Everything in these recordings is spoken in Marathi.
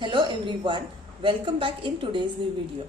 Hello everyone, welcome back in today's new video.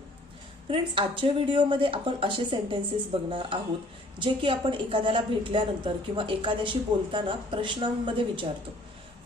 Friends, आजच्या व्हिडिओमध्ये आपण असे सेंटेन्सेस बघणार आहोत जे की आपण एखाद्याला भेटल्यानंतर किंवा एखाद्याशी बोलताना प्रश्नांमध्ये विचारतो.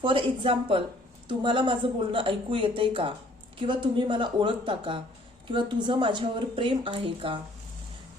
फॉर एक्झाम्पल, तुम्हाला माझं बोलणं ऐकू येतंय का, किंवा तुम्ही मला ओळखता का, किंवा तुझं माझ्यावर प्रेम आहे का,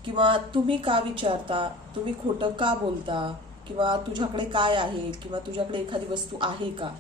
किंवा तुम्ही का विचारता, तुम्ही खोटं का बोलता, किंवा तुझ्याकडे काय आहे, किंवा तुझ्याकडे एखादी वस्तू आहे का.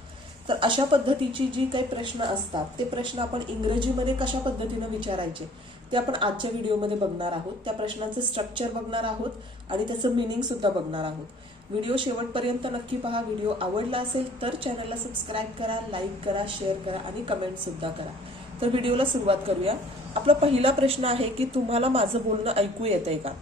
तर अशा पद्धतीची जी काही प्रश्न असतात ते प्रश्न आपण इंग्रजीमध्ये कशा पद्धतीने विचारायचे ते आपण आजच्या व्हिडिओमध्ये बघणार आहोत. त्या प्रश्नांचं स्ट्रक्चर बघणार आहोत आणि त्याचं मिनिंग सुद्धा बघणार आहोत. व्हिडिओ शेवटपर्यंत नक्की पहा. व्हिडिओ आवडला असेल तर चॅनलला सबस्क्राईब करा, लाईक करा, शेअर करा आणि कमेंट सुद्धा करा. तर व्हिडिओला सुरुवात करूया. आपला पहिला प्रश्न आहे की तुम्हाला माझं बोलणं ऐकू येतंय का.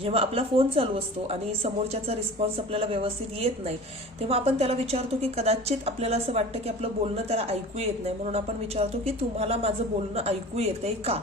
जेव्हा आपला फोन चालू असतो आणि समोरच्याचा रिस्पॉन्स आपल्याला व्यवस्थित येत नाही तेव्हा आपण त्याला विचारतो की कदाचित आपल्याला असं वाटतं की आपलं बोलणं त्याला ऐकू येत नाही, म्हणून आपण विचारतो की तुम्हाला माझं बोलणं ऐकू येतंय का.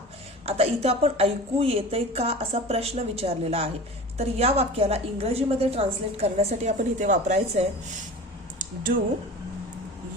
आता इथं आपण ऐकू येतंय का असा प्रश्न विचारलेला आहे. तर या वाक्याला इंग्रजीमध्ये ट्रान्सलेट करण्यासाठी आपण इथे वापरायचं आहे डू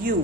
यू.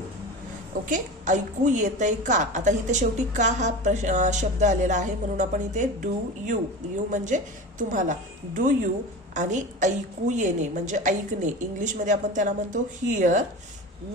ओके, ऐकू येतंय का. आता इथे शेवटी का हा शब्द आलेला आहे म्हणून आपण इथे डू यू, यू म्हणजे तुम्हाला, डू यू आणि ऐकू येणे म्हणजे ऐकणे, इंग्लिशमध्ये आपण त्याला म्हणतो हिअर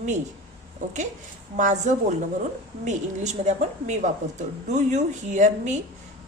मी. ओके, माझं बोलणं म्हणून मी, इंग्लिशमध्ये आपण मी वापरतो. डू यू हिअर मी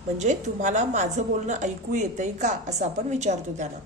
म्हणजे तुम्हाला माझं बोलणं ऐकू येतंय का असं आपण विचारतो त्यांना.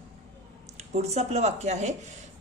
पुढचं आपलं वाक्य आहे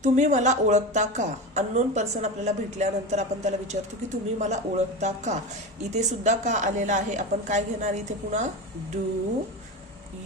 तुम्ही मला ओळखता का. अननोन पर्सन आपल्याला भेटल्यानंतर आपण त्याला विचारतो की तुम्ही मला ओळखता का. इथे सुद्धा का आलेला आहे. आपण काय घेणार इथे पुन्हा do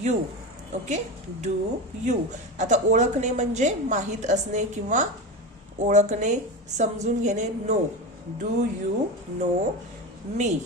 you. Okay, do you. आता ओळखणे म्हणजे माहीत असणे किंवा ओळखणे, समजून घेणे. नो, डू यू नो मी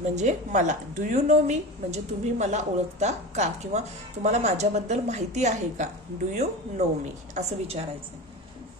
म्हणजे मला. डू यू नो मी म्हणजे तुम्ही मला ओळखता का किंवा तुम्हाला माझ्याबद्दल माहिती आहे का. डू यू नो मी असं विचारायचं.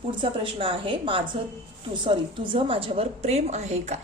पुढचा प्रश्न आहे तुझं माझ्यावर प्रेम आहे का.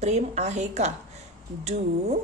प्रेम आहे का, डू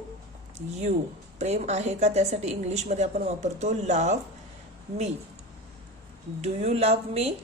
यू. प्रेम आहे का त्यासाठी इंग्लिशमध्ये आपण वापरतो love me. Do you love me.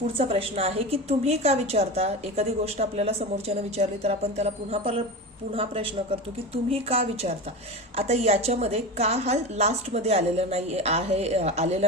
पुढचा प्रश्न आहे की तुम्ही का विचारता. एखादी गोष्ट आपल्याला समोरच्यानं विचारली तर आपण त्याला पुन्हा प्रश्न करतो की तुम्ही का विचारता. आता याच्यामध्ये का हा लास्टमध्ये आलेला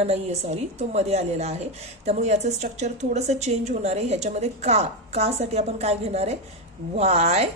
नाहीये, सॉरी, तो मध्ये आलेला आहे. त्यामुळे याचं स्ट्रक्चर थोडंसं चेंज होणार आहे. ह्याच्यामध्ये का साठी आपण काय घेणार आहे, why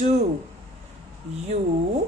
do you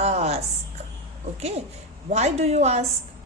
ask. Okay, why do you ask.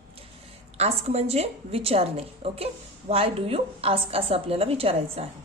Ask म्हणजे विचारणे. Okay, why do you ask असं आपल्याला विचारायचं आहे.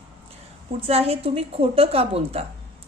पुढचं आहे तुम्ही खोटं का बोलता.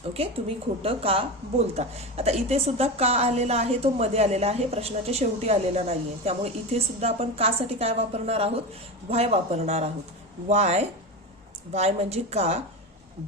ओके, तुम्ही खोटं का बोलता. आता इथे सुद्धा का आलेला आहे, तो मध्ये आलेला आहे, प्रश्नाच्या शेवटी आलेला नाहीये. त्यामुळे इथे सुद्धा आपण का साठी काय वापरणार आहोत, व्हाय वापरणार आहोत. व्हाय म्हणजे का,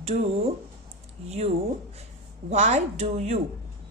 do you, why do you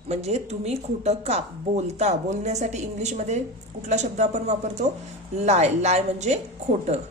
म्हणजे तुम्ही खोटं का बोलता. बोलण्यासाठी इंग्लिशमध्ये कुठला शब्द आपण वापरतो, लाय. लाय म्हणजे खोटं.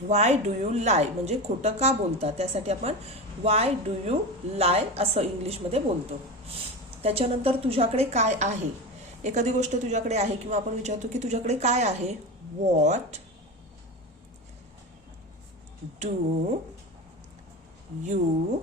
वाय डू यू लाय म्हणजे खोटं का बोलता, त्यासाठी आपण वाय डू यू लाय असं इंग्लिशमध्ये बोलतो. त्याच्यानंतर तुझ्याकडे काय आहे. एखादी गोष्ट तुझ्याकडे आहे किंवा आपण विचारतो की तुझ्याकडे काय आहे. व्हॉट डू यू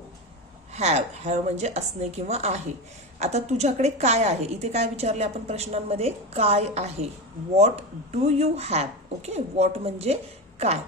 हॅव म्हणजे असणे किंवा आहे. आता तुझ्याकडे काय आहे, इथे काय विचारले आपण प्रश्नांमध्ये, काय आहे. What do you have. Okay, what म्हणजे काय,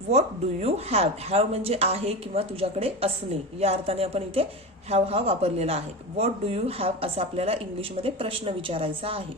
what do you have. Have म्हणजे आहे किंवा तुझ्याकडे असणे, या अर्थाने आपण इथे हॅव हा वापरलेला आहे. व्हॉट डू यू हॅव असा आपल्याला इंग्लिशमध्ये प्रश्न विचारायचा आहे.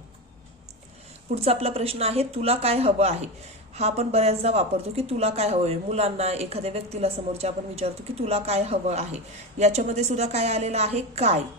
पुढचा आपला प्रश्न आहे तुला काय हवं आहे. हा आपण बऱ्याचदा वापरतो की तुला काय हवं आहे. मुलांना, एखाद्या व्यक्तीला समोरच्या आपण विचारतो की तुला काय हवं आहे. याच्यामध्ये सुद्धा काय आलेलं आहे,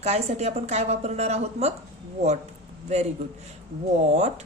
काय साठी आपण काय वापरणार आहोत मग, what. Very good. What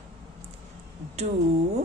do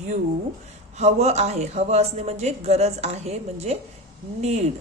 you, हवं आहे, हवं असणे म्हणजे गरज आहे म्हणजे need.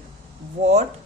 What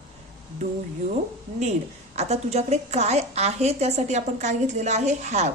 do you need. आता तुझ्याकडे काय आहे त्यासाठी आपण काय घेतलेलं आहे, हॅव.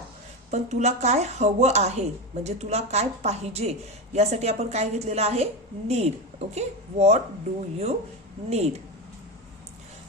पण तुला काय हवं आहे म्हणजे तुला काय पाहिजे यासाठी आपण काय घेतलेलं आहे, need. Okay, what do you need.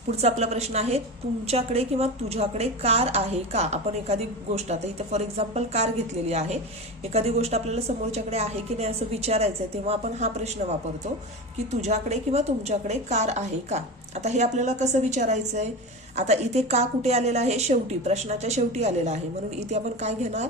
पुढचा आपला प्रश्न आहे, तुमच्याकडे किंवा तुझ्याकडे कार आहे का? आपण एखादी गोष्ट, आता इथं फॉर एक्झाम्पल कार घेतलेली आहे, एखादी गोष्ट आपल्याला समोरच्याकडे आहे की नाही असं विचारायचं आहे, तेव्हा आपण हा प्रश्न वापरतो की तुझ्याकडे किंवा तुमच्याकडे कार आहे का? आता हे आपल्याला कसं विचारायचं आहे? आता इथे का कुठे आलेला आहे? शेवटी, प्रश्नाच्या शेवटी आलेला आहे, म्हणून इथे आपण काय घेणार?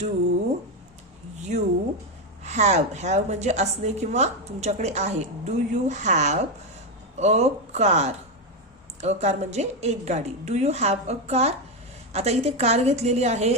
Do you have. हॅव म्हणजे असणे किंवा तुमच्याकडे आहे. Do you have a car? A car म्हणजे एक गाडी. Do you have a car? आता इथे कार घेतलेली आहे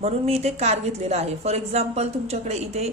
म्हणून मी इथे कार घेतलेला आहे. फॉर एक्झाम्पल तुमच्याकडे इथे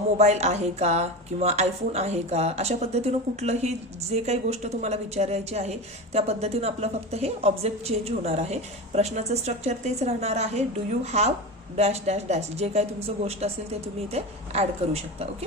मोबाईल आहे का किंवा आयफोन आहे का, अशा पद्धतीनं कुठलंही जे काही गोष्ट तुम्हाला विचारायची आहे त्या पद्धतीनं आपलं फक्त हे ऑब्जेक्ट चेंज होणार आहे. प्रश्नाचं स्ट्रक्चर तेच राहणार आहे. Do you have dash dash dash. जे काही तुमचं गोष्ट असेल ते तुम्ही इथे ऍड करू शकता. ओके.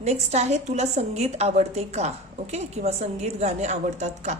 नेक्स्ट आहे, तुला संगीत आवडते का? ओके, किंवा संगीत गाणे आवडतात का?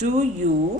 Do you.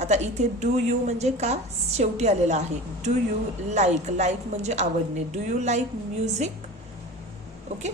आता इथे डू यू म्हणजे का शेवटी आलेला आहे. Do you like. लाईक म्हणजे आवडणे. Do you like music? Okay.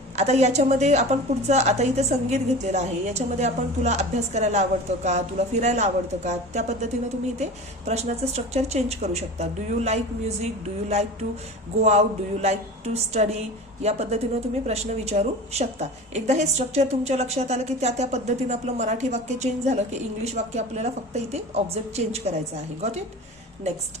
आता याच्यामध्ये आपण पुढचं, आता इथे संगीत घेतलेलं आहे, याच्यामध्ये आपण तुला अभ्यास करायला आवडतं का, तुला फिरायला आवडतं का, त्या पद्धतीनं तुम्ही इथे प्रश्नाचं स्ट्रक्चर चेंज करू शकता. Do you like music? Do you like to go out? Do you like to study? या पद्धतीनं तुम्ही प्रश्न विचारू शकता. एकदा हे स्ट्रक्चर तुमच्या लक्षात आलं की त्या पद्धतीनं आपलं मराठी वाक्य चेंज झालं की इंग्लिश वाक्य आपल्याला फक्त इथे ऑब्जेक्ट चेंज करायचं आहे. Got it? नेक्स्ट,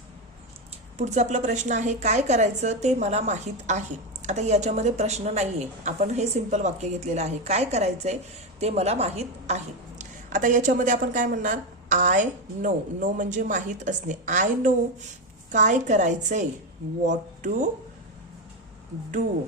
पुढचा आपला प्रश्न आहे, काय करायचं ते मला माहीत आहे. आता याच्यामध्ये प्रश्न नाहीये, आपण हे सिंपल वाक्य घेतलेलं आहे. काय करायचंय ते मला माहीत आहे. आता याच्यामध्ये आपण काय म्हणणार? I know. नो म्हणजे माहीत असणे. आय नो काय करायचंय. What to do.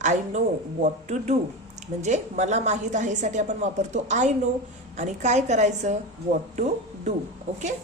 I know what to do म्हणजे मला माहीत आहे साठी आपण वापरतो आय नो, आणि काय करायचं? What to do. ओके.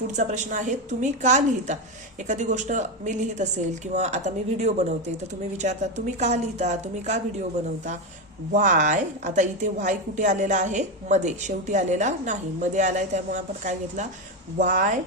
पुढचा प्रश्न आहे, तुम्ही का लिहिता? एखादी गोष्ट मी लिहित असेल किंवा आता मी व्हिडिओ बनवते तर तुम्ही विचारता तुम्ही का लिहिता, तुम्ही का व्हिडिओ बनवता? व्हाय. आता इथे व्हाय कुठे आलेला आहे? मध्ये, शेवटी आलेला नाही, मध्ये आलाय, त्यामुळे आपण काय घेतला? व्हाय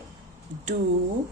डू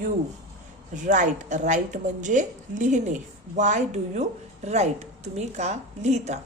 यू राईट. राईट म्हणजे लिहिणे. व्हाय डू यू राईट. तुम्ही का लिहिता?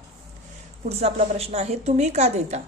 पुढचा आपला प्रश्न आहे, तुम्ही का देता?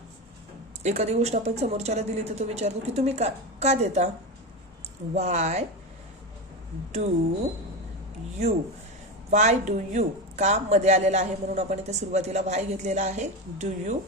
एखादी गोष्ट आपण समोरच्याला दिली तर तो विचारतो की तुम्ही का देता? Why do you. Why do you का मध्ये आलेला आहे म्हणून आपण इथे सुरुवातीला वाय घेतलेला आहे. डू यू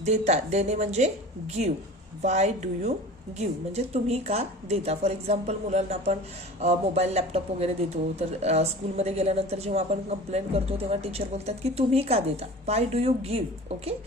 देता. देणे म्हणजे give. Why do you give म्हणजे तुम्ही का देता. फॉर एक्झाम्पल मुलांना आपण मोबाईल लॅपटॉप वगैरे देतो तर स्कूलमध्ये गेल्यानंतर जेव्हा आपण कंप्लेंट करतो तेव्हा टीचर बोलतात की तुम्ही का देता. Why do you give. Okay.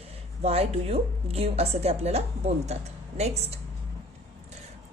Why do you give असं ते आपल्याला बोलतात. नेक्स्ट,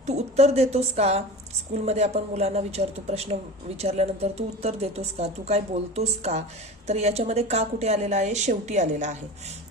तू उत्तर देतोस का? स्कूलमध्ये आपण मुलांना विचारतो, प्रश्न विचारल्यानंतर तू उत्तर देतोस का, तू काय बोलतोस का? तर याच्यामध्ये का कुठे आलेला आहे? शेवटी आलेला आहे.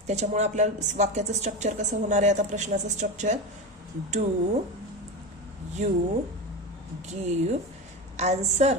त्याच्यामुळे आपल्या वाक्याचं स्ट्रक्चर कसं होणार आहे? आता प्रश्नाचं structure, do you give answer.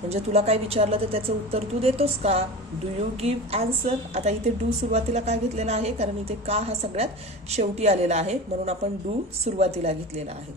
म्हणजे तुला काय विचारलं तर त्याचं उत्तर तू देतोस का? Do you give answer. आता इथे डू सुरुवातीला काय घेतलेला आहे? कारण इथे का हा सगळ्यात शेवटी आलेला आहे म्हणून आपण डू सुरुवातीला घेतलेला आहे.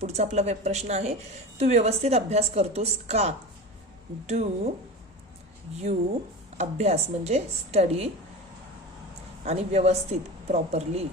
पुढचा आपला प्रश्न आहे, तू व्यवस्थित अभ्यास करतोस का? डू यू अभ्यास म्हणजे स्टडी आणि व्यवस्थित properly.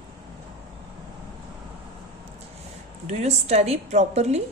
Do you study properly.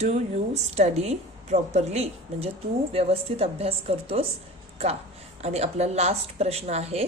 Do you study properly म्हणजे तू व्यवस्थित अभ्यास करतोस का? आणि आपला लास्ट प्रश्न आहे,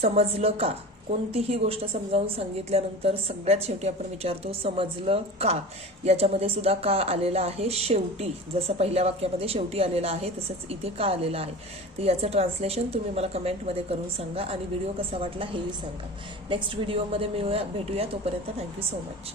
समजलं का? कोणतीही गोष्ट समजावून सांगितल्यानंतर सगळ्यात शेवटी आपण विचारतो समजलं का? याच्यामध्ये सुद्धा का आलेला आहे शेवटी. जसं पहिल्या वाक्यामध्ये शेवटी आलेला आहे तसंच इथे का आलेला आहे. तर याचं ट्रान्सलेशन तुम्ही मला कमेंटमध्ये करून सांगा आणि व्हिडिओ कसा वाटला हेही सांगा. नेक्स्ट व्हिडिओमध्ये भेटूया. तोपर्यंत थँक्यू सो मच.